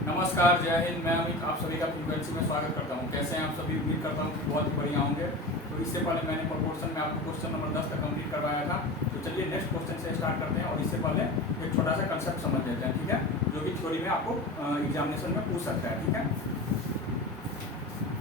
नमस्कार, जय हिंद। मैं अमित आप सभी का फ्रीक्वेंसी में स्वागत करता हूं। कैसे हैं आप सभी? उम्मीद करता हूं कि बहुत ही बढ़िया होंगे। तो इससे पहले मैंने प्रोपोर्शन में आपको क्वेश्चन नंबर 10 तक कंप्लीट करवाया था। तो चलिए नेक्स्ट क्वेश्चन से स्टार्ट करते हैं और इससे पहले एक छोटा सा कंसेप्ट समझ लेते हैं, ठीक है, जो कि थ्योरी में आपको एग्जामिनेशन में पूछ सकता है। ठीक है,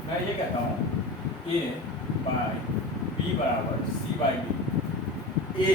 मैं ये कहता हूँ ए बाई बी बराबर C by D, A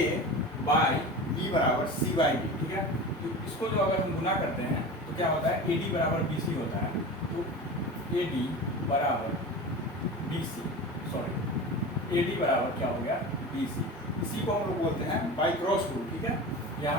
by B बराबर सी बाई डी। ठीक है, तो इसको जो अगर हम गुना करते हैं तो क्या होता है, ए डी बराबर बी सी होता है। तो ए डी बराबर B C, sorry, A D बराबर क्या हो गया, बी सी। इसी को हम लोग बोलते हैं बाई क्रॉस रूल। ठीक है, या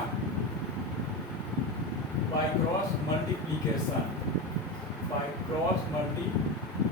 by cross multiplication, by cross multiplication.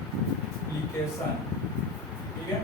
ठीक है,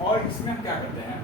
और इसमें हम क्या करते हैं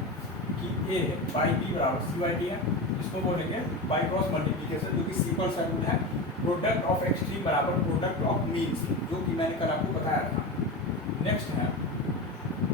कि ए बाई बी बराबर सी बाई डी है, इसको बोलेंगे बाई क्रॉस मल्टीप्लीकेशन, जो कि सिंपल सा रूल है, प्रोडक्ट ऑफ एक्सट्रीम बराबर प्रोडक्ट ऑफ मीन्स, जो कि मैंने कल आपको बताया था। नेक्स्ट है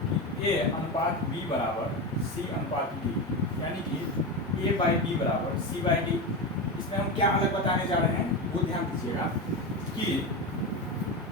कि ए अनुपात बी बराबर सी अनुपात डी, यानी कि ए बाई बी बराबर सी बाई डी। इसमें हम क्या अलग बताने जा रहे हैं वो ध्यान दीजिएगा कि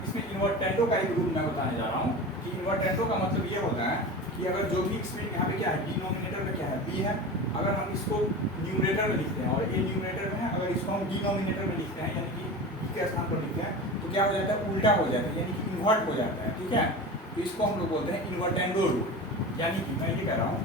इसमें इन्वर्टेंडो का एक रूल मैं बताने जा रहा हूँ कि इन्वर्टेंडो का मतलब ये होता है कि अगर जो भी इसमें यहाँ पे क्या है, डिनोमिनेटर में क्या है, बी है, अगर हम इसको न्यूमरेटर में लिखते हैं और ए न्यूमरेटर में है, अगर इसको हम डिनोमिनेटर में लिखते हैं यानी कि बी के स्थान पर लिखते हैं, तो क्या हो जाता है, उल्टा हो जाता है, यानी कि इन्वर्ट हो जाता है। ठीक है, तो इसको हम लोग बोलते हैं इन्वर्टेंडो रूल। यानी कि मैं ये कह रहा हूँ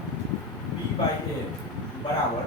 बी बाई ए बराबर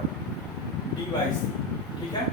डी बाई सी। ठीक है,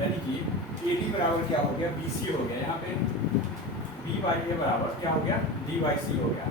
यानी कि ए डी बराबर क्या हो गया, बी सी हो गया। यहाँ पे बी बाई ए बराबर क्या हो गया, डी बाई सी हो गया।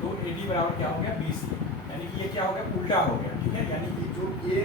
तो ए डी बराबर क्या हो गया, बी सी, यानी कि ये क्या हो गया, उल्टा हो गया। ठीक है, यानी कि जो ए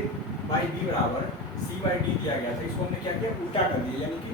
बाई बी बराबर सी बाई डी दिया गया था, इसको हमने क्या किया, उल्टा कर दिया, यानी कि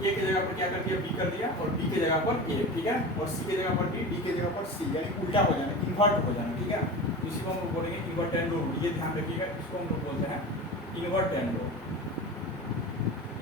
ए के जगह पर क्या कर दिया, बी कर दिया, और बी के जगह पर ए। ठीक है, और सी के जगह पर डी के जगह पर सी, यानी उल्टा हो जाना, इन्वर्ट हो जाना। ठीक है, इसी को हम लोग बोलेंगे इन्वर्टेंडो रूल। ये ध्यान रखिएगा, इसको हम लोग बोलते हैं इन्वर्टेंडो,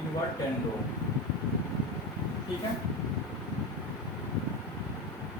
इन्वर्टेंडो। ठीक है,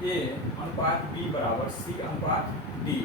ए अनुपात बी बराबर सी अनुपात डी,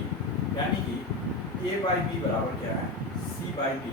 यानी कि ए बाई बी बराबर क्या है, सी बाई डी।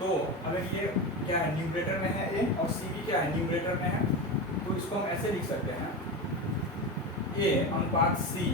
तो अगर ये क्या है, न्यूमरेटर में है ए, और सी भी क्या है, न्यूमरेटर में है, तो इसको हम ऐसे लिख सकते हैं ए अनुपात सी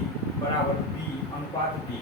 बराबर बी अनुपात डी।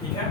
ठीक है,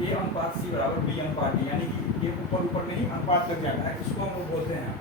ए अनुपात सी बराबर बी अनुपात डी, यानी कि ये ऊपर नहीं अनुपात लग जाता है, इसको हम लोग बोलते हैं,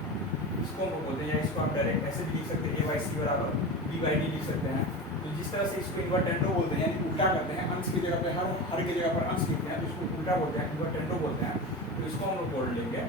इसको हम लोग बोलते हैं, या इसको आप डायरेक्ट ऐसे भी लिख सकते हैं, ए बाई सी बराबर बी बाई डी लिख सकते हैं। तो जिस तरह से इसको इन्वर्टेंडो बोलते हैं, यानी उल्टा करते हैं, अंश की जगह पे हर की जगह पर अंश लिखते हैं, तो इसको उल्टा बोलते हैं, इन्वर्टेंडो बोलते हैं। तो इसको हम लोग बोल लेंगे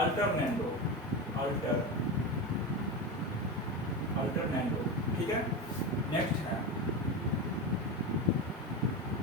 अल्टरनेंडो, अल्टरनेंडो। ठीक है, नेक्स्ट है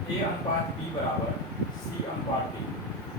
ए अनुपात बी बराबर सी अनुपात डी।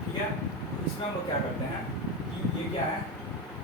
ठीक है, तो इसमें हम लोग क्या करते हैं कि ये क्या है,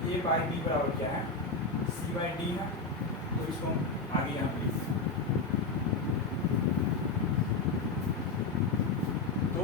ए बाई बी बराबर क्या है, सी बाई डी है, तो इसको हम आगे यहाँ पे लिखते हैं। तो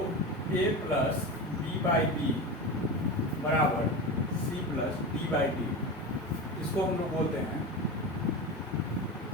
A plus B by B बराबर C plus D by D, इसको हम लोग बोलते हैं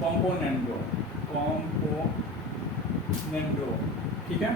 कॉम्पोनेंडो, कॉम्पोनेंडो। ठीक है,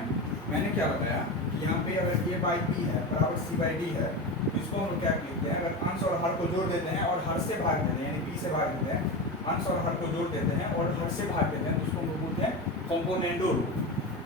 मैंने क्या बताया कि यहाँ पे अगर ए बाई बी है बराबर सी बाई डी है, तो इसको हम लोग क्या लिखते हैं, अगर अंश और हर को जोड़ देते हैं और हर से भाग देते हैं, यानी बी से भाग देते हैं, अंश और हर को जोड़ देते हैं और हर से भाग देते हैं, तो उसको हम लोग बोलते हैं कॉम्पोनेंडो रूल।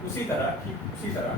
उसी तरह, ठीक उसी तरह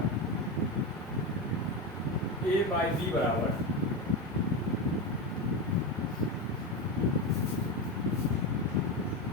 ए बाई बी बराबर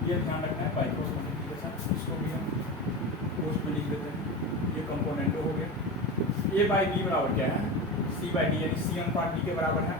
ये ध्यान रखना है, बाई क्रॉस मल्टीप्लिकेशन, इसको भी हम पोस्ट में लिख देते हैं, ये कंपोनेंटो हो गया। ए बाई बी बराबर क्या है, सी बाई डी, यानी सी अनुपात डी के बराबर है।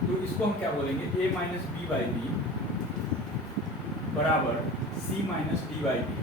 तो इसको हम क्या बोलेंगे, ए माइनस बी बाई बी बराबर सी माइनस डी बाई डी।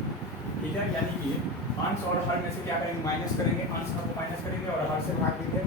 ठीक है, यानी कि अंश और हर में से क्या करेंगे, माइनस करेंगे, अंश हर को माइनस करेंगे और हर से भाग देंगे,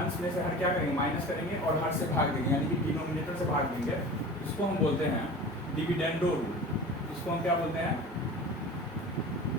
अंश में से हर क्या करेंगे, माइनस करेंगे और हर से भाग देंगे, यानी कि डिनोमिनेटर से भाग देंगे। इसको हम बोलते हैं डिविडेंडो रूल। इसको हम क्या बोलते हैं,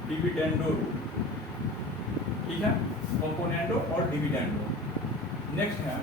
डिविडेंडो रूल। ठीक है, कॉम्पोनेंडो और डिविडेंडो। नेक्स्ट है,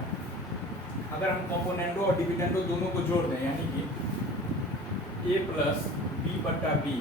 अगर हम कॉम्पोनेंडो और डिविडेंडो दोनों को जोड़ दें, यानी कि ए प्लस बी बट्टा बी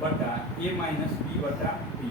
बट्टा ए माइनस बी बट्टा बी,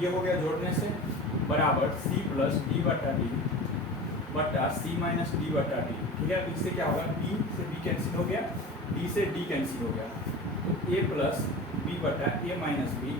ये हो गया जोड़ने से, बराबर सी प्लस डी बट्टा डी बट्टा सी माइनस डी बट्टा डी। ठीक है, तो इससे क्या होगा, बी से बी कैंसिल हो गया, डी से डी कैंसिल हो गया, तो ए प्लस बी बटा ए माइनस बी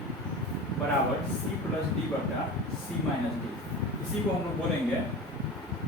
बराबर सी प्लस डी बटा सी माइनस डी। इसी को हम लोग बोलेंगे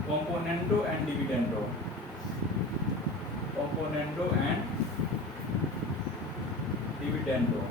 कॉम्पोनेंटो एंड डिविडेंडो, कॉम्पोनेंटो एंड डिविडेंडो।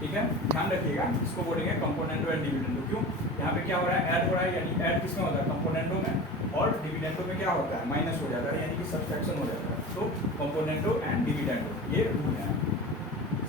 ठीक है, ध्यान रखिएगा, इसको बोलेंगे कंपोनेंटो एंड डिविडेंडो। क्यों? यहाँ पे क्या हो रहा है, ऐड हो रहा है, यानी ऐड किसमें होता है, कंपोनेंटो में, और डिविडेंडो में क्या होता है, माइनस हो जाता है, यानी कि सब्सट्रैक्शन हो जाता है। तो कंपोनेंटो एंड डिविडेंडो ये रूल है।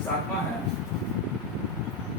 सातवां है,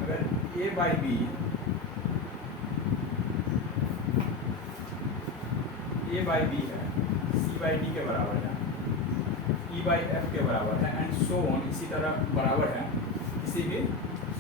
अगर ए बाई बी है, सी बाई डी के बराबर है, ई बाई एफ के बराबर है, एंड सो ऑन, इसी तरह बराबर है किसी भी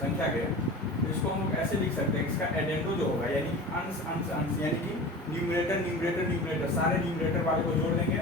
संख्या के, तो इसको हम लोग ऐसे लिख सकते हैं, इसका एडेंडो जो होगा, यानी अंश अंश अंश, यानी कि न्यूमरेटर न्यूमरेटर न्यूमरेटर, सारे न्यूमरेटर वाले को जोड़ देंगे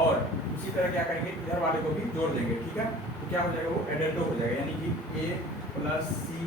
और उसी तरह क्या करेंगे, इधर वाले को भी जोड़ देंगे। ठीक है, तो क्या हो जाएगा, वो एडेंडो हो जाएगा, यानी कि A plus C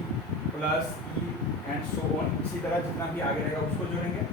plus E and so on, इसी तरह जितना भी आगे रहेगा उसको जोड़ेंगे,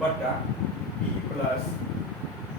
बटा B plus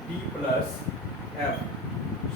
D plus F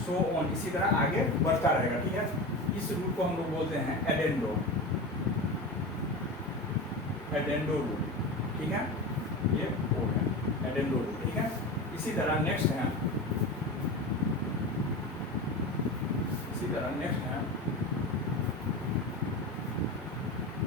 so on, इसी तरह आगे बढ़ता रहेगा। ठीक है, इस रूल को हम लोग बोलते हैं एडेंडो, एडेंडो रूल। ठीक है, ये हो गया एडेंडो रूल। ठीक है, इसी तरह नेक्स्ट है,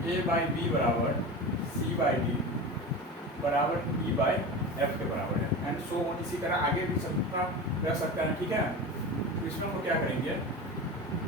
ए बाई बी बराबर सी बाई डी बराबर ई बाई एफ के बराबर है, एंड सो ऑन, इसी तरह आगे भी सबका रह सकता है। ठीक है, तो इसमें हम क्या करेंगे,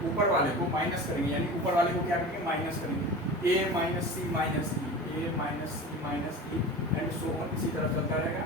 ऊपर वाले को माइनस करेंगे, यानी ऊपर वाले को क्या करेंगे, माइनस करेंगे, A minus C minus E, A minus C minus E and so on, इसी तरह चलता रहेगा,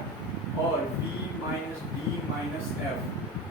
और B minus D minus F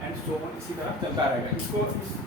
and so on, इसी तरह चलता रहेगा। इसको, इस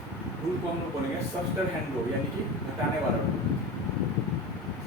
रूल को हम लोग बोलेंगे सबस्टेंडेंडो, यानी कि घटाने वाला रूल,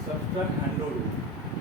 सबस्टेंडेंडो रूल।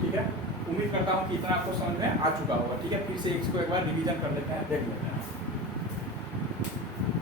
ठीक है, उम्मीद करता हूँ कि इतना आपको समझ में आ चुका होगा। ठीक है, फिर से इसको एक बार रिवीजन कर लेते हैं, देख लेते हैं।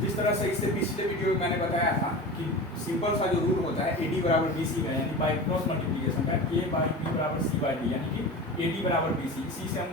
जिस तरह से इससे पिछले वीडियो में मैंने बताया था कि सिंपल सा जो रूल होता है ए डी बराबर बी सी का, यानी बाई क्रॉस मल्टीप्लीकेशन का, ए बाई बी बराबर सी बाई डी, यानी कि ए डी बराबर बी सी, इसी से हम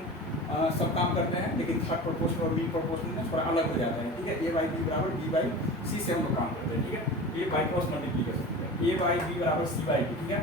सब काम करते हैं, लेकिन थर्ड प्रोपोर्शनल और मिड प्रोपोर्शनल में थोड़ा अलग हो जाता है। ठीक है, ए बाई बी बराबर बी बाई सी से हम लोग काम करते हैं। ठीक है, ये by cross multiplication, A by B बराबर सी बाई डी। ठीक है,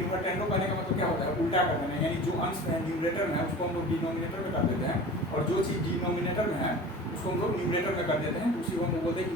इन्वर्टेंडो करने का मतलब क्या होता है, उल्टा कर देना, यानी जो अंश है न्यूमरेटर में है उसको हम लोग डिनोमिनेटर में कर देते हैं, और जो चीज़ डिनोमिनेटर में है उसको हम लोग न्यूमरेटर में कर देते हैं, तो उसी को हम लोग बोलते हैं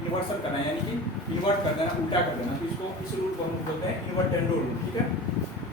इन्वर्सन करना, यानी कि इन्वर्ट कर देना, उल्टा कर देना। तो इसको, इस रूल को हम लोग बोलते हैं इन्वर्टेंडो रूल। ठीक है,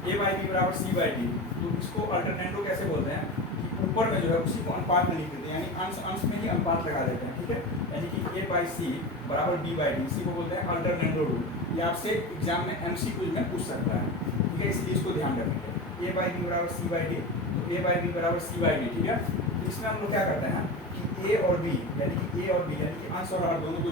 ए बाई बी बराबर सी बाई डी, तो इसको अल्टरनेंडो कैसे बोलते हैं कि ऊपर में जो है उसी को अनुपात में लिख देते हैं, यानी अंश अंश में ही अनुपात लगा देते हैं। ठीक है, यानी कि ए बाई सी बराबर बी बाई डी, इसी को बोलते हैं अल्टरनेंडो रूल। ये आपसे एग्जाम में एमसीक्यू में पूछ सकता है। ठीक है, इसलिए इसको ध्यान रखेंगे, ए बाई बी बराबर सी बाई डी, तो ए बाई बी बराबर सी बाई डी। ठीक है, तो इसमें हम लोग क्या करते हैं कि ए और बी, यानी कि ए और बी, यानी कि अंश और हर दोनों को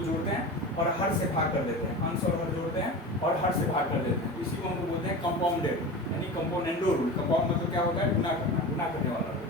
जोड़ते हैं और हर से भाग कर देते हैं, अंश और हर जोड़ते हैं और हर से भाग कर देते हैं, तो इसी को हम लोग बोलते हैं कंपाउंडेड, यानी कंपोनेंडो रूल। कंपाउंड मतलब क्या होता है, गुना करना, गुना करने वाला rule.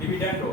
Dividendo,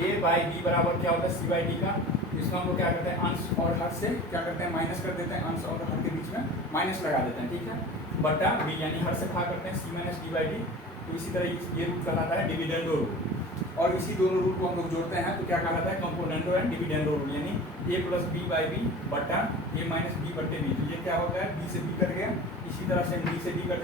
A by B बराबर क्या होता है, सी बाई डी का, इसमें हम लोग क्या करते हैं, अंश और हर से क्या करते हैं, माइनस कर देते हैं, अंश और हर के बीच में माइनस लगा देते हैं। ठीक है, बटा बी, यानी हर से भाग करते हैं, सी माइनस डी बाई डी, तो इसी तरह ये रूल कहलाता है डिविडेंडो रूल। और इसी दोनों रूल को हम लोग जोड़ते हैं तो क्या कहलाता है, कंपोनेंटो एंड डिविडेंडो रूल, यानी ए प्लस बी बाई बी बटा ए माइनस बी बटे बी। तो ये क्या होता है, बी से बी कट गया, इसी तरह से डी से डी कट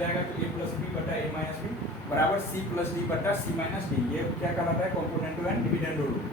जाएगा, तो ए प्लस बी बटा ए माइनस बी बराबर सी प्लस डी बटा सी माइनस डी। ये क्या कहलाता है, componendo and dividendo rule.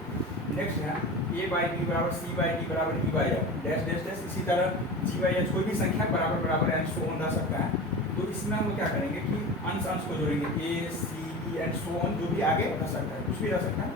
Next है ए बाई बी बराबर सी बाई डी बराबर E by F dash dash dash, इसी तरह जी बाई एच कोई भी संख्या बराबर बराबर एंड सो ऑन रह सकता है। तो इसमें हम लोग क्या करेंगे कि अंश अंश को जोड़ेंगे, ए सी ई एंड सो ऑन, जो भी आगे रह सकता है, कुछ भी रह सकता है,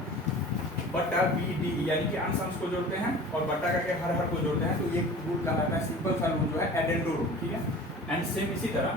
बटा बी डी, यानी कि अंश अंश को जोड़ते हैं और बटा करके हर हर को जोड़ते हैं, तो ये रूल कहलाता है सिंपल सा रूल जो है एडेंडो रूल। ठीक है, एंड सेम इसी तरह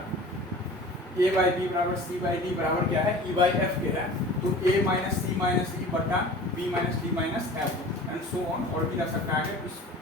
ए बाई बी बराबर सी बाई डी बराबर क्या है, ई बाई एफ के है, तो ए माइनस सी माइनस ई बटा B minus D minus F and so on, और भी रह सकता है।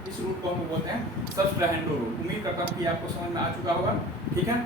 इस रूल को हम बोलते हैं सबस्टेंडेंडो रूल। उम्मीद करता हूँ कि आपको समझ में आ चुका होगा। ठीक है,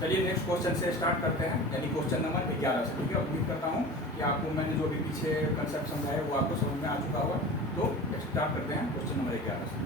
चलिए नेक्स्ट क्वेश्चन से स्टार्ट करते हैं, यानी क्वेश्चन नंबर 11 से। ठीक है, उम्मीद करता हूँ कि आपको मैंने जो भी पीछे कंसेप्ट समझाया वो आपको समझ में आ चुका होगा। तो स्टार्ट करते हैं क्वेश्चन नंबर 11 से।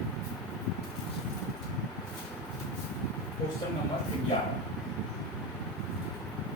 क्वेश्चन नंबर 11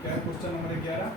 क्या है, question number 11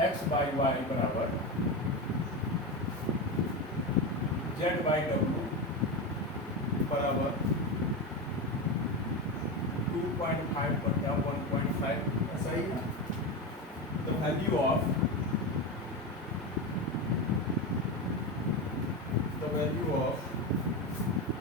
X by Y बराबर जेड बाई डब्ल्यू बराबर 2.5 बटा 1.5, ऐसा ही है। The value of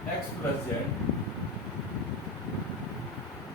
X plus Z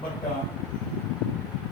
बटा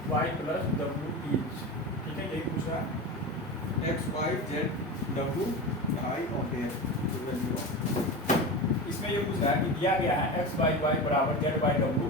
वाई प्लस डब्ल्यू ईच, ठीक है, यही पूछ रहा है। एक्स वाई जेड डब्ल्यू ढाई और वैल्यू ऑफ, इसमें ये पूछ रहा है कि दिया गया है एक्स बाई वाई बराबर जेड बाई डब्ल्यू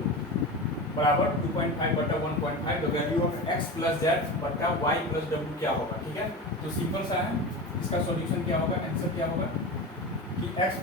बराबर 2.5 बटा 1.5, the value of X plus Z बटा वाई प्लस डब्ल्यू क्या होगा, ठीक है। तो सिंपल सा है, इसका सॉल्यूशन क्या होगा, आंसर क्या होगा कि एक्स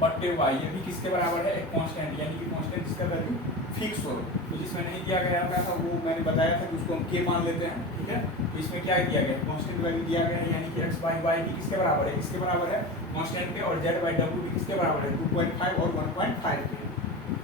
बटे वाई, ये भी किसके बराबर है, एक कांस्टेंट, यानी कि कांस्टेंट जिसका वैल्यू फिक्स हो। तो जिसमें नहीं दिया गया था वो मैंने बताया था कि उसको हम के मान लेते हैं, ठीक है। तो इसमें क्या दिया गया है, कांस्टेंट वैल्यू दिया गया है, यानी कि एक्स बाई वाई भी किसके बराबर है, इसके बराबर है कांस्टेंट के, और जेड बाई डब्ल्यू भी किसके बराबर है, 2.5 और 1.5 के।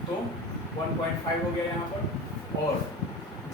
तो 1.5 हो गया यहाँ पर, और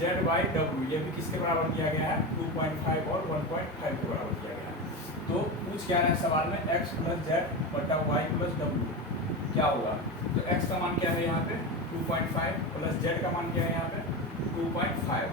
जेड बाई डब्ल्यू ये भी किसके बराबर दिया गया है, 2.5 और 1.5 के बराबर दिया गया है। तो पूछ क्या रहा है सवाल में, एक्स प्लस जेड बटा वाई प्लस डब्ल्यू क्या होगा। तो एक्स का मान क्या है यहाँ पे 2.5 प्लस जेड का मान क्या है यहाँ पे 2.5,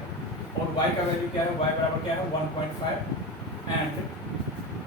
और वाई का वैल्यू क्या है, वाई बराबर क्या है 1.5, एंड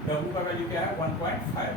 डब्ल्यू का वैल्यू क्या है 1.5।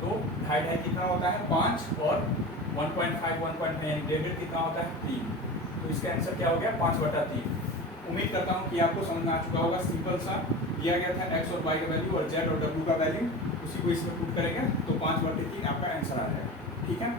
तो ढाई ढाई कितना होता है 5, और 1.5 1.5 यानी डेढ़ कितना होता है 3। तो इसका आंसर क्या हो गया 5/3। उम्मीद करता हूँ कि आपको समझ में आ चुका होगा। सिंपल सा दिया गया था एक्स और वाई का वैल्यू और जेड और डब्ल्यू का वैल्यू, उसी को इसमें पुट करेंगे तो 5/3 आपका आंसर आ जाएगा, ठीक है।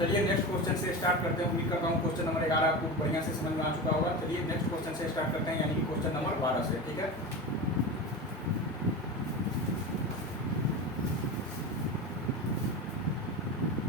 चलिए नेक्स्ट क्वेश्चन से स्टार्ट करते हैं। उम्मीद करता हूँ क्वेश्चन नंबर 11 आपको बढ़िया से समझ में आ चुका होगा। चलिए नेक्स्ट क्वेश्चन से स्टार्ट करते हैं, यानी कि क्वेश्चन नंबर 12 से, ठीक है।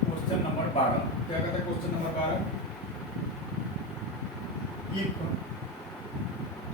क्वेश्चन नंबर 12 क्या कहता है, question number 12, if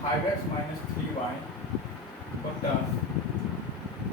5x minus 3y बटा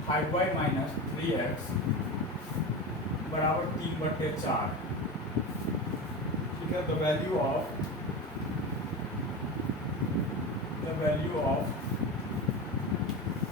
5y माइनस 3x बराबर 3/4, ठीक है। द वैल्यू ऑफ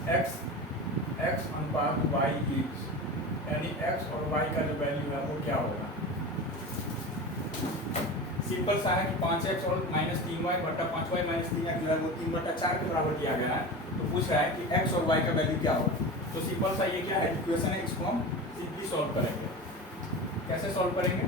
x अनुपात y इज, यानी x और y का जो वैल्यू है वो क्या होगा। सिंपल सा है कि 5x और माइनस 3y बटा 5y माइनस 3x जो है वो 3/4 के बराबर दिया गया है। तो पूछ रहा है कि x और y का वैल्यू क्या होगा। तो सिंपल सा ये क्या है, इक्वेशन है, इसको हम सिंपली सॉल्व करेंगे। कैसे सॉल्व करेंगे,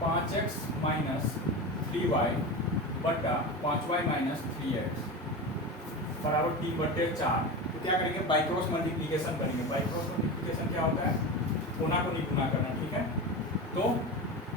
5x माइनस 3y बटा 5y माइनस 3x बराबर 3/4। तो क्या करेंगे, बाई क्रॉस मल्टीप्लीकेशन करेंगे। बाई क्रॉस मल्टीप्लीकेशन क्या होता है, कोना को नहीं गुना करना, ठीक है। तो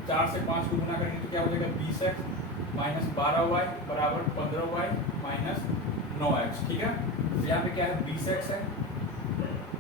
4 से 5 को गुना करेंगे तो क्या हो जाएगा 20x माइनस 12y बराबर 15y माइनस 9x, ठीक है। तो यहाँ पे क्या है 20x है,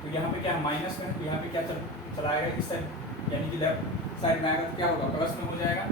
तो यहाँ पे क्या है माइनस में, तो यहाँ पे क्या चलाएगा इस साइड, यानी कि लेफ्ट साइड में आएगा तो क्या होगा प्लस में हो जाएगा।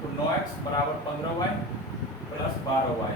तो 9x बराबर 15y प्लस 12y,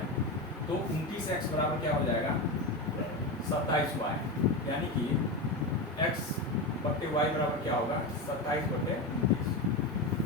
तो 29x बराबर क्या हो जाएगा 27y, यानी कि x बट्टे y बराबर क्या होगा 27/29।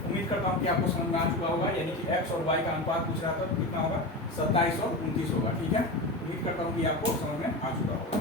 उम्मीद करता हूँ कि आपको समझ में आ चुका होगा, यानी कि x और y का अनुपात पूछ रहा था तो कितना होगा 27 और 29 होगा, ठीक है। उम्मीद करता हूँ कि आपको समझ में आ चुका होगा।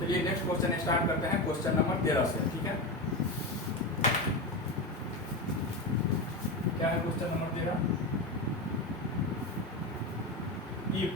चलिए नेक्स्ट क्वेश्चन स्टार्ट करते हैं, क्वेश्चन नंबर 13 से, ठीक है। क्या है क्वेश्चन नंबर 13, इफ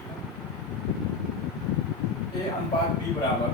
a अनुपात b बराबर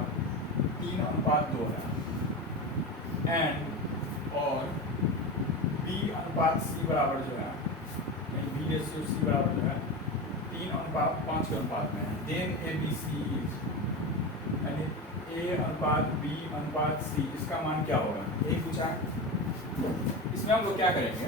3:2 है, एंड और b अनुपात c बराबर जो है, b/c बराबर जो है 3:5 के अनुपात में है, देन ABC इज, यानी a अनुपात b अनुपात c, इसका मान क्या होगा, यही पूछा है। इसमें हम लोग क्या करेंगे,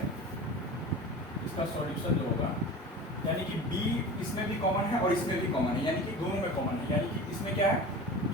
इसका सॉल्यूशन जो होगा, यानी कि b इसमें भी कॉमन है और इसमें भी कॉमन है, यानी कि दोनों में कॉमन है, यानी कि इसमें क्या है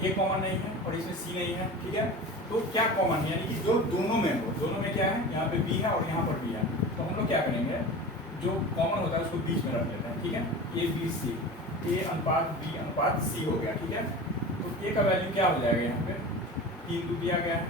a कॉमन नहीं है और इसमें c नहीं है, ठीक है। तो क्या कॉमन है, यानी कि जो दोनों में हो, दोनों में क्या है, यहाँ पे b है और यहाँ पर b है, तो हम लोग क्या करेंगे, जो कॉमन होता है उसको बीच में रख लेते हैं, ठीक है। ABC, a अनुपात b अनुपात c हो गया, ठीक है। तो a का वैल्यू क्या हो जाएगा, यहाँ पे 3 दिया गया है,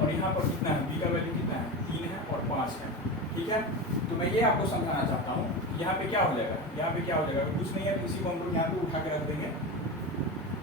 और यहाँ पर कितना है b का वैल्यू कितना है 3 है और 5 है, ठीक है। तो तो मैं ये आपको समझाना चाहता हूँ, यहाँ पे क्या हो जाएगा, यहाँ पे क्या हो जाएगा, कुछ नहीं है तो इसी को हम लोग यहाँ पे उठा के रख देंगे,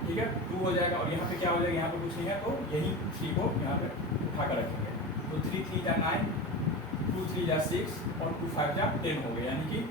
ठीक है, 2 हो जाएगा। और यहाँ पे क्या हो जाएगा, यहाँ पे कुछ नहीं है तो यही 3 को यहाँ पे उठा कर रखेंगे। तो 3 3 जा 9, 2 3 जा 6 और 2 5 जा 10 हो गया। यानी कि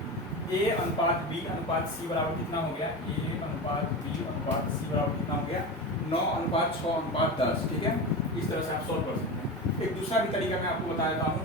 A अनुपात B अनुपात C बराबर कितना हो गया, A अनुपात B अनुपात C बराबर कितना हो गया, 9 अनुपात 6 अनुपात 10। ठीक है, इस तरह से आप सॉल्व कर सकते हैं। एक दूसरा भी तरीका मैं आपको बता देता हूँ,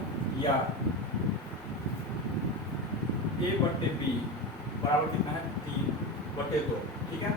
या A बट्टे B बराबर कितना है 3 बट्टे 2, ठीक है,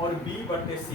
और B बट्टे C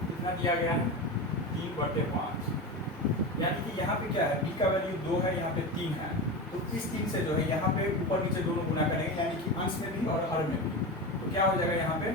कितना दिया गया है 3 बट्टे 5। यानी कि यहाँ पे क्या है, B का वैल्यू 2 है, यहाँ पे 3 है, तो इस 3 से जो है यहाँ पे ऊपर नीचे दोनों गुना करेंगे, यानी कि अंश में भी और हर में भी। तो क्या हो जाएगा यहाँ पे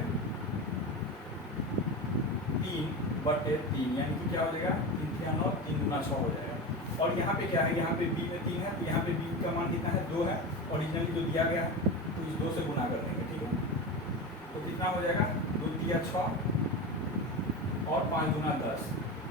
3 बट्टे 3, यानी कि क्या हो जाएगा 3 3 9, 3 गुना 6 हो जाएगा। और यहाँ पे क्या है, यहाँ पे B में 3 है, तो यहाँ पे B का मान कितना है 2 है, ओरिजिनली जो दिया गया है, तो इस 2 से गुना कर देंगे, ठीक है। तो कितना हो जाएगा 2 3 6 और 5 गुना 10।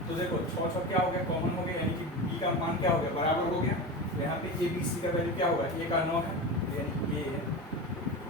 तो देखो 6 6 क्या हो गया, कॉमन हो गया, यानी कि B का मान क्या हो गया, बराबर हो गया। तो यहाँ पे A B C का वैल्यू क्या होगा, A का 9 है, यानी A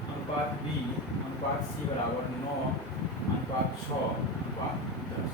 अनुपात B अनुपात C बराबर 9 अनुपात 6 अनुपात 10।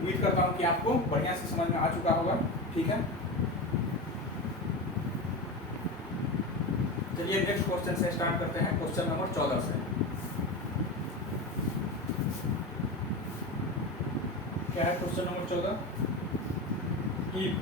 उम्मीद करता हूँ कि आपको बढ़िया से समझ में आ चुका होगा, ठीक है। चलिए नेक्स्ट क्वेश्चन से स्टार्ट करते हैं, क्वेश्चन नंबर 14 से। क्या है क्वेश्चन नंबर 14, इफ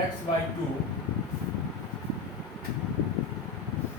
x/2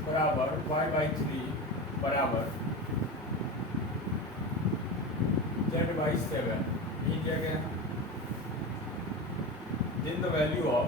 बराबर y/3 बराबर z/7 ये दिया गया है, then the value of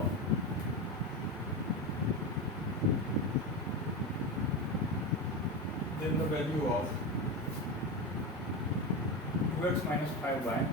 x minus 5y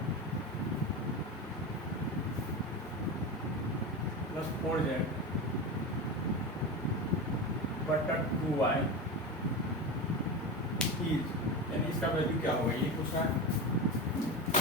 plus 4z बटा 2y इज, यानी इसका वैल्यू क्या होगा, ये पूछा है।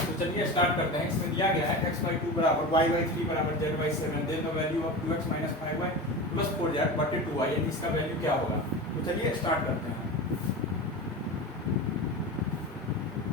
तो चलिए स्टार्ट करते हैं। इसमें दिया गया है x/2 बराबर y/3 बराबर z/7, then the value of 2x minus 5y plus 4z बटे 2y, यानी इसका वैल्यू क्या होगा। तो चलिए स्टार्ट करते हैं।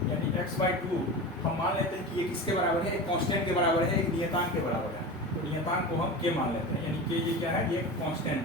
यानी x/2 हम मान लेते हैं कि ये किसके बराबर है, एक कांस्टेंट के बराबर है, एक नियतांक के बराबर है। तो नियतांक को हम k मान लेते हैं, यानी k ये क्या है, ये कांस्टेंट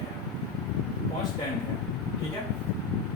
है, ठीक है।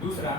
दूसरा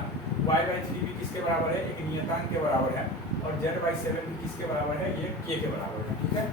y/3 भी किसके बराबर है, एक नियतांक के बराबर है, और z/7 भी किसके बराबर है, ये k के बराबर है, ठीक है।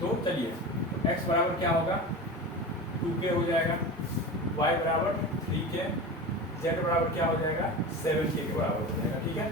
तो चलिए, तो x बराबर क्या होगा 2k हो जाएगा, y बराबर 3k, z बराबर क्या हो जाएगा 7k के बराबर हो जाएगा, ठीक है।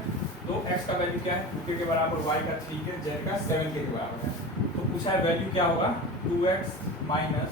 तो x का वैल्यू क्या है 2k के बराबर, y का 3k, z का 7k के बराबर है। तो पूछा है वैल्यू क्या होगा 2x minus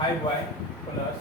5y plus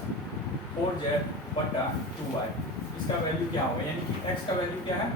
4z बटा 2y, इसका वैल्यू क्या होगा। यानी कि x का वैल्यू क्या है,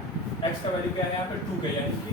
x का वैल्यू क्या है यहाँ पे 2k, यानी कि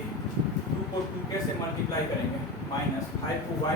2 को 2k से मल्टीप्लाई करेंगे, माइनस 5 को y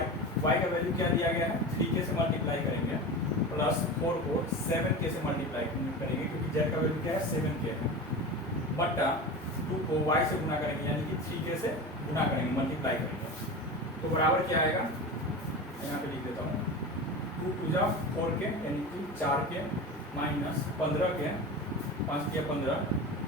का वैल्यू क्या दिया गया है 3k से मल्टीप्लाई करेंगे, प्लस 4 को 7k से मल्टीप्लाई करेंगे, क्योंकि z का वैल्यू क्या है 7k है, बटा 2 को y से गुना करेंगे, यानी कि 3k से गुना करेंगे, मल्टीप्लाई करेंगे। तो बराबर क्या आएगा, यहाँ पे लिख देता हूँ, 2 2 जा 4k, यानी कि 4k, माइनस 15k, 5 के 15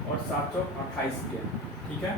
और 7 चौक 28k, ठीक है,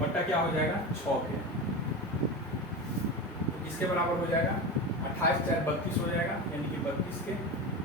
बट्टा क्या हो जाएगा 6k। तो किसके बराबर हो जाएगा 28 4 32 हो जाएगा, यानी कि 32k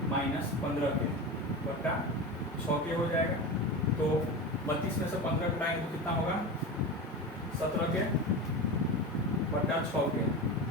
माइनस 15k बट्टा 6k हो जाएगा। तो 32 में से 15 घटाएंगे तो कितना होगा 17k बट्टा 6k,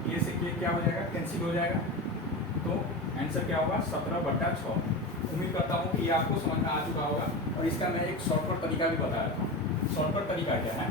ये से के क्या हो जाएगा कैंसिल हो जाएगा। तो आंसर क्या होगा 17 बट्टा 6। उम्मीद करता हूँ कि ये आपको समझ में आ चुका होगा, और इसका मैं एक शॉर्टकट तरीका भी बता देता हूँ। शॉर्टकट तरीका क्या है,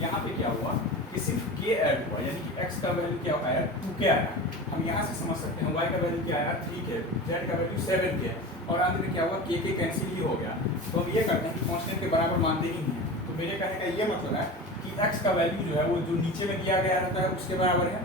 यहाँ पे क्या हुआ कि सिर्फ k ऐड हुआ, यानी कि x का वैल्यू क्या आया 2k आया, हम यहाँ से समझ सकते हैं y का वैल्यू क्या आया 3k, z का वैल्यू 7k, और अंत में क्या हुआ k कैंसिल ही हो गया। तो हम ये करते हैं कि कांस्टेंट के बराबर मानते ही नहीं है। तो मेरे कहने का ये मतलब है कि x का वैल्यू जो है वो जो नीचे में दिया गया रहता है उसके बराबर है।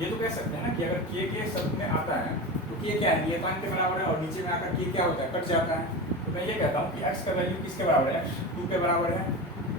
ये तो कह सकते हैं ना कि अगर k शब्द में आता है तो k क्या है नियतांक के बराबर है, और नीचे में आकर k क्या होता है कट जाता है। तो मैं ये कहता हूँ कि x का वैल्यू किसके बराबर है, x 2 के बराबर है,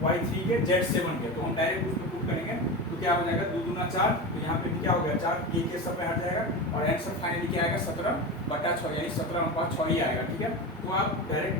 y 3 के, z 7 के। तो हम डायरेक्ट उसमें पुट करेंगे तो क्या हो जाएगा 2 दूना 4, तो यहाँ पे भी क्या हो गया 4, के सब पे हट जाएगा और आंसर फाइनली क्या आएगा 17/6 यानी 17/6 ही आएगा। ठीक है, तो आप डायरेक्ट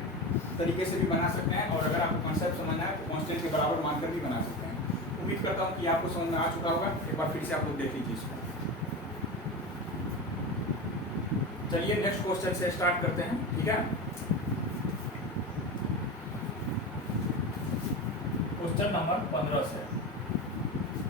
तरीके से भी बना सकते हैं और अगर आपको कॉन्सेप्ट समझना है तो कांस्टेंट के बराबर मानकर भी बना सकते हैं। उम्मीद करता हूँ कि आपको समझ में आ चुका होगा। एक बार फिर से आप लोग देख लीजिए इसको। चलिए नेक्स्ट क्वेश्चन से स्टार्ट करते हैं। ठीक है, क्वेश्चन नंबर 15 से।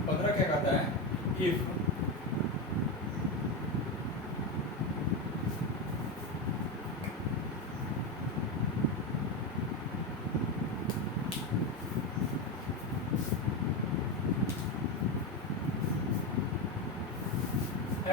15 क्या कहता है, इफ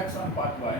x अनुपात y,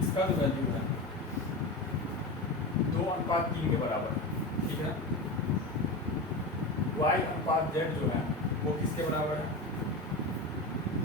इसका जो वैल्यू है 2:3 के बराबर है। ठीक है, y अनुपात z जो है वो किसके बराबर है,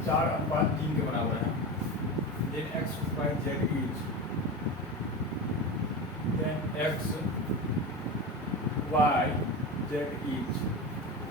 4:3 के बराबर है। then x y z is, then x y z is,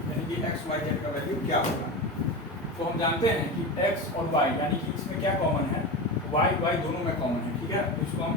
यानी कि x y z का वैल्यू क्या होगा। तो हम जानते हैं कि x और y यानी कि इसमें क्या कॉमन है, y y दोनों में कॉमन है। ठीक है, तो इसको हम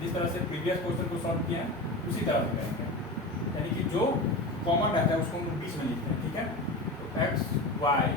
जिस तरह से प्रीवियस क्वेश्चन को सॉल्व किया है उसी तरह से करेंगे, यानी कि जो कॉमन रहता है उसको हम बीच में लिखते हैं। ठीक है, तो x y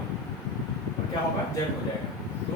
और क्या होगा z हो जाएगा, तो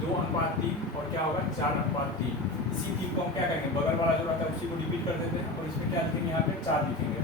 2:3 और क्या होगा 4:3। इसी 3 को हम क्या करेंगे, बगल वाला जो रहता है उसी को रिपीट कर देते हैं और इसमें क्या लिखेंगे, यहाँ पे 4 लिखेंगे।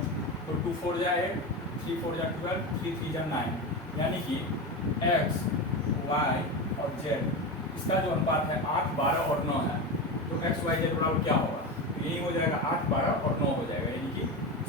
तो 2 4 जा 8, 3 4 जा 12, 3 3 जा 9, यानी कि x y और z इसका जो अनुपात है 8 12 और 9 है। तो x y z बराबर क्या होगा, तो यही हो जाएगा 8 12 और 9 हो जाएगा, यानी कि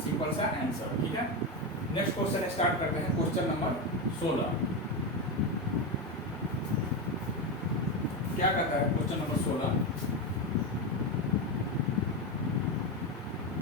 सिंपल सा आंसर। ठीक है, नेक्स्ट क्वेश्चन स्टार्ट करते हैं। क्वेश्चन नंबर 16 क्या कहता है, क्वेश्चन नंबर 16,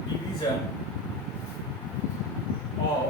डिवीजन ऑफ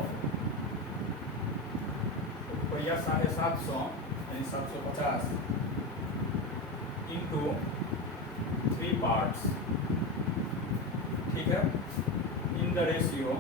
रुपया 750 यानी 750 इंटू 3 पार्ट्स। ठीक है, इन द रेशियो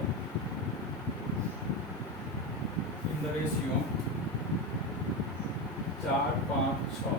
4 5 6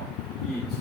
ईच,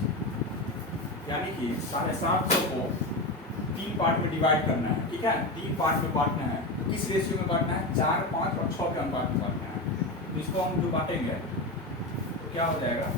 यानी कि 750 को 3 पार्ट में डिवाइड करना है। ठीक है, 3 पार्ट में बांटना है। तो किस रेशियो में बांटना है, 4 5 और 6 के अनुपात में बांटना है। तो इसको हम जो बांटेंगे तो क्या हो जाएगा,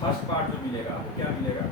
फर्स्ट पार्ट जो मिलेगा वो क्या मिलेगा,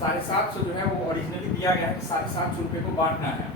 750 जो है वो ओरिजिनली दिया गया है कि 750 रुपये को बांटना है,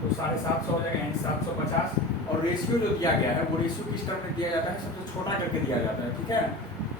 तो 750 हो जाएगा यानी 750। और रेशियो जो दिया गया है वो रेशियो किस टर्म में दिया जाता है, सबसे छोटा करके दिया जाता है। ठीक है,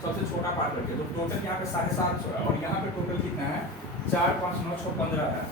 सबसे छोटा पार्ट करके। तो टोटल यहाँ पे 750 है और यहाँ पे टोटल कितना है, 4 5 9 6 15 है।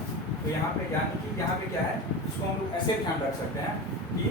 तो यहाँ पे यानी कि यहाँ पे क्या है, इसको हम लोग ऐसे ध्यान रख सकते हैं कि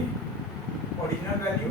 ओरिजिनल वैल्यू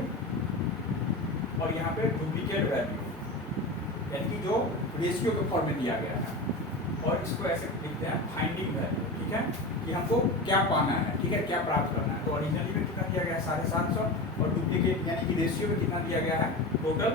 और यहाँ पे डुप्लीकेट वैल्यू, यानी कि जो रेशियो के फॉर्म में दिया गया है, और इसको ऐसे लिखते हैं फाइंडिंग वैल्यू। ठीक है, कि हमको क्या पाना है, ठीक है, क्या प्राप्त करना है। तो ओरिजिनली में कितना दिया गया है 750 और डुप्लीकेट यानी कि रेशियो में कितना दिया गया है, टोटल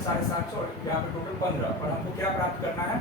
750 और यहाँ पे टोटल 15। और हमको क्या प्राप्त करना है,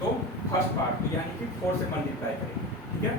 तो फर्स्ट पार्ट तो यानी कि 4 से मल्टीप्लाई करेंगे। ठीक है,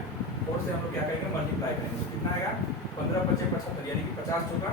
4 से हम लोग क्या करेंगे, मल्टीप्लाई करेंगे। तो कितना आएगा, 15 5 75 यानी कि 50 होगा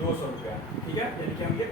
200 रुपया। ठीक है, यानी कि हम ये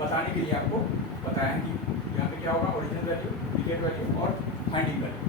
बताने के लिए आपको बताया कि यहाँ पे क्या होगा, ओरिजिनल वैल्यू, डुप्लीकेट वैल्यू और फाइंडिंग वैल्यू।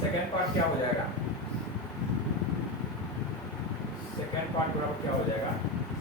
सेकेंड पार्ट क्या हो जाएगा, सेकेंड पार्ट बराबर क्या हो जाएगा,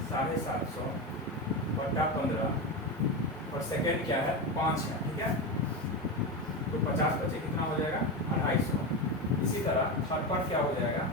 750 बटा 15 और सेकेंड क्या है 5 है। ठीक है, तो 50 बचे कितना हो जाएगा 250। इसी तरह थर्ड पार्ट क्या हो जाएगा,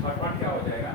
थर्ड पार्ट क्या हो जाएगा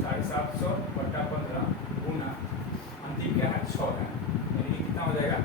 750 बटा 15 गुना अंतिम क्या है 6 है, यानी कि कितना हो जाएगा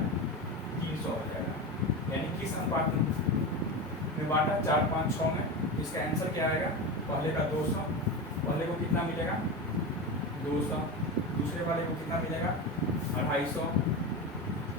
300 हो जाएगा। यानी किस अनुपात में बांटा, 4 5 6 में। इसका आंसर क्या आएगा, पहले का 200, पहले को कितना मिलेगा 200, दूसरे वाले को कितना मिलेगा 250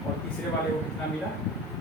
और तीसरे वाले को कितना मिला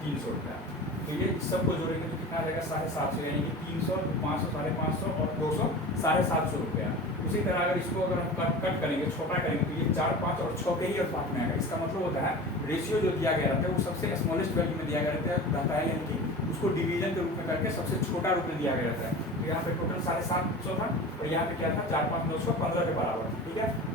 300 रुपया। तो ये सबको जोड़ेंगे तो कितना रहेगा 750, यानी कि 300 500 550 और 200 750 रुपया। उसी तरह अगर इसको अगर हम कट करेंगे, छोटा करेंगे, तो ये 4 5 और 6 के ही अनुपात में आएगा। इसका मतलब होता है रेशियो जो दिया गया रहता है वो सबसे स्मॉलेस्ट वैल्यू में दिया गया रहता है, यानी कि उसको डिवीजन के रूप में करके सबसे छोटा रूप में दिया गया रहता है। तो यहाँ पे टोटल 750 था और यहाँ पे क्या था 4, 5, 9, 6, 15 के बराबर। ठीक है,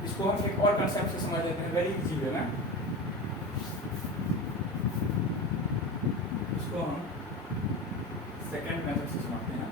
इसको हम एक और कंसेप्ट से समझ लेते हैं, वेरी इजी वे में। इसको हम सेकेंड मेथड से समझते हैं,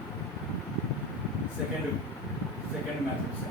सेकेंड मेथड से।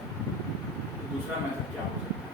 तो दूसरा मेथड क्या हो सकता है?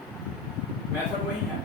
मेथड वही है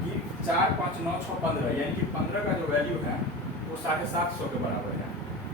कि 4, 5, 9, 6, 15 यानी कि 15 का जो वैल्यू है वो 750 के बराबर है,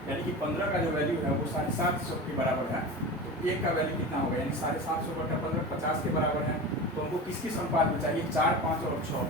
यानी कि 15 का जो वैल्यू है वो 750 के बराबर है। तो एक का वैल्यू कितना होगा, यानी 750 बटा 15 50 के बराबर है। तो हमको किस किस अनुपात में चाहिए? 4, 5 और 6।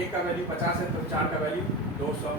एक का वैल्यू 50 है तो 4 का वैल्यू 200,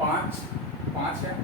5 है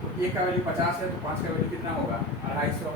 तो एक का वैल्यू 50 है तो 5 का वैल्यू कितना होगा? 250।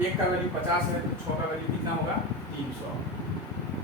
एक का वैल्यू 50 है तो 6 का वैल्यू कितना होगा? 300।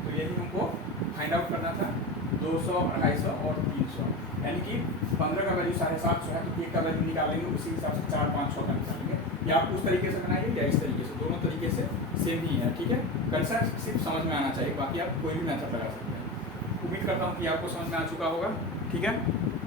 तो यही हमको फाइंड आउट करना था, 200, 250 और 300। यानी कि 15 का वैल्यू 750 है तो एक का वैल्यू निकालेंगे, उसी हिसाब से 4, 5, 6 का निकालेंगे। या आप उस तरीके से बनाइए या इस तरीके से, दोनों तरीके से सेम ही है। ठीक है, कंसेप्ट सिर्फ समझ में आना चाहिए, बाकी आप कोई भी मेथड लगा सकते हैं। उम्मीद करता हूँ कि आपको समझ में आ चुका होगा। ठीक है,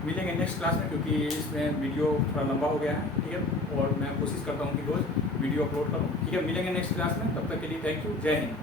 मिलेंगे नेक्स्ट क्लास में, क्योंकि इसमें वीडियो थोड़ा लंबा हो गया है। ठीक है, और मैं कोशिश करता हूँ कि रोज़ वीडियो अपलोड करूँ। ठीक है, मिलेंगे नेक्स्ट क्लास में, तब तक के लिए थैंक यू, जय हिंद।